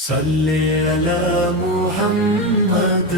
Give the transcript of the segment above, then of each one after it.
صلی علی محمد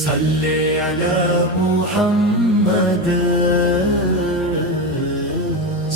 صلی علی محمد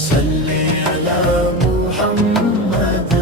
صلی علی محمد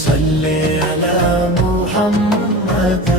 صلی علی محمد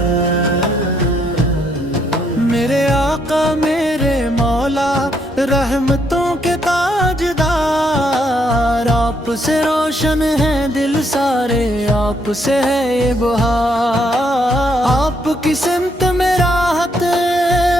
میرے آقا میرے مولا رحمتوں کے تاجدار، آپ سے روشن ہے دل سارے، آپ سے ہے یہ بہار، آپ کی سمت میں راحت،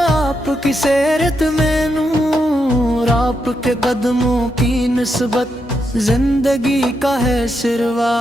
آپ کی سیرت میں نور، آپ کے قدموں کی نسبت زندگی کا ہے سروا۔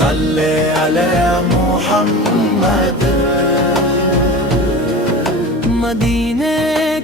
صلی علی محمد، مدینے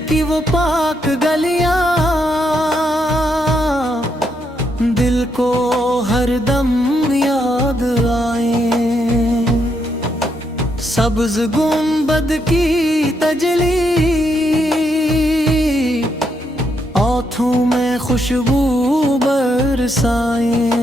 کی وہ پاک گلیاں دل کو ہر دم یاد آئیں، سبز گنبد کی تجلی آنکھوں میں خوشبو برسائیں،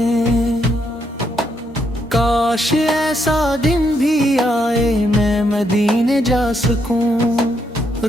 کاش ایسا دن بھی آئے میں مدینے جا سکوں،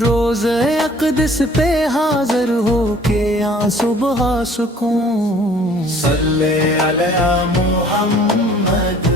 روز اقدس پہ حاضر ہو کے آنسو بہا سکوں۔ صلی علی محمد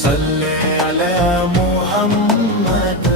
صلی علی محمد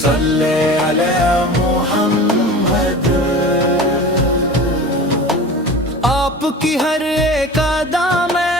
صلی علی محمد، آپ کی ہر ایک ادا میں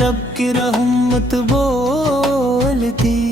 رب کی رحمت بولتی،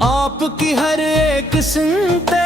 آپ کی ہر ایک سنتے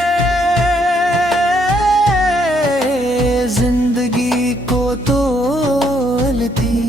زندگی کو تولتی،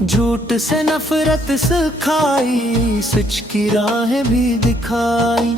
جھوٹ سے نفرت سکھائی، سچ کی راہ بھی دکھائی،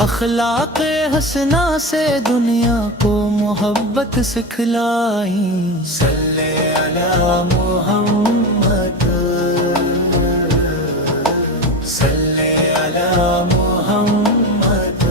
اخلاق حسنہ سے دنیا کو محبت سکھلائی۔ صلی علی محمد صلی علی محمد،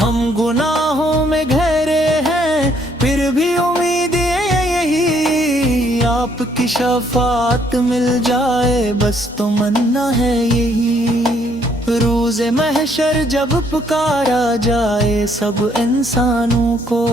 ہم گناہوں میں گہرے ہیں پھر بھی امید یہی، آپ کی شفاعت مل جائے بس تمنا ہے یہی، روز محشر جب پکارا جائے سب انسانوں کو،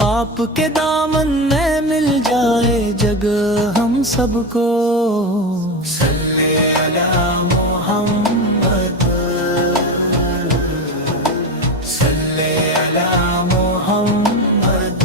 آپ کے دامن میں مل جائے جگہ ہم سب کو۔ صلی علی محمد صلی علی محمد،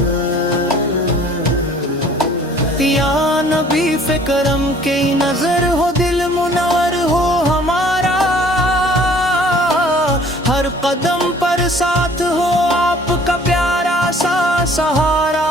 یا نبی فکرم کی نظر ہو، دل منور ہو ہمارا، ہر قدم پر ساتھ ہو آپ کا پیارا سا سہارا،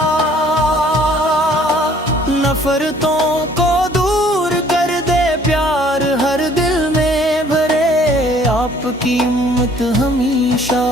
نفرتوں کو دور کر دے پیار ہر دل میں بھرے، آپ کی امت ہمیشہ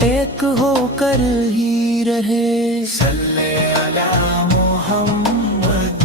ایک ہو کر ہی رہے۔ صلی علی محمد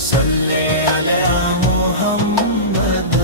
صلی علی محمد،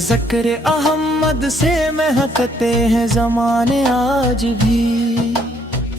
ذکر احمد سے مہکتے ہیں زمانے آج بھی،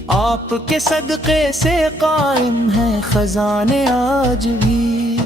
آپ کے صدقے سے قائم ہیں خزانے آج بھی،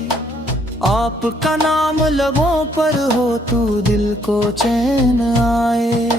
آپ کا نام لبوں پر ہو تو دل کو چین آئے،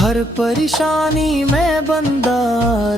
ہر پریشانی میں بندہ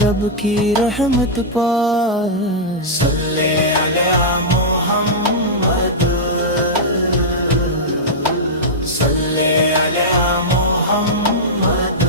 رب کی رحمت پائے۔ صلی علی محمد صلی علی محمد،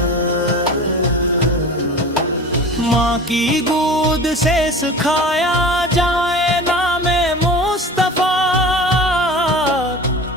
ماں کی گود سے سکھایا جائے نام مصطفیٰ،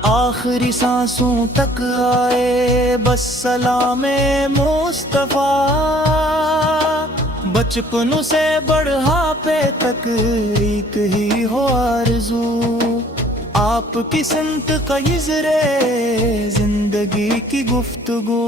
آخری سانسوں تک آئے بس سلام مصطفیٰ، بچپن سے بڑھاپے تک ایک ہی ہو آرزو، آپ کی سمت قیزرے زندگی کی گفتگو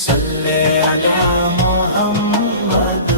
صلی علی محمد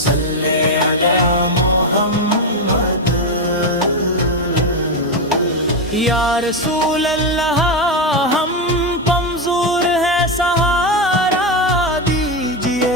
صلی علی محمد یا رسول اللہ ہم کمزور ہیں سہارا دیجئے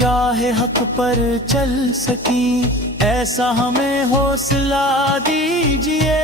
راہ حق پر چل سکیں ایسا ہمیں حوصلہ دیجئے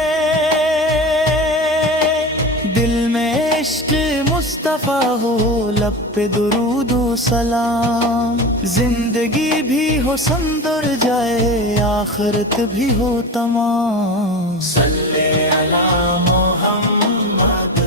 دل میں عشق مصطفیٰ ہو لب پہ درود و سلام زندگی بھی ہو سمندر جائے آخرت بھی ہو تمام صلی علی محمد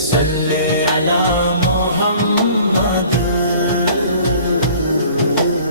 صلی علی محمد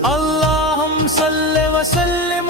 اللہم صلی وسلم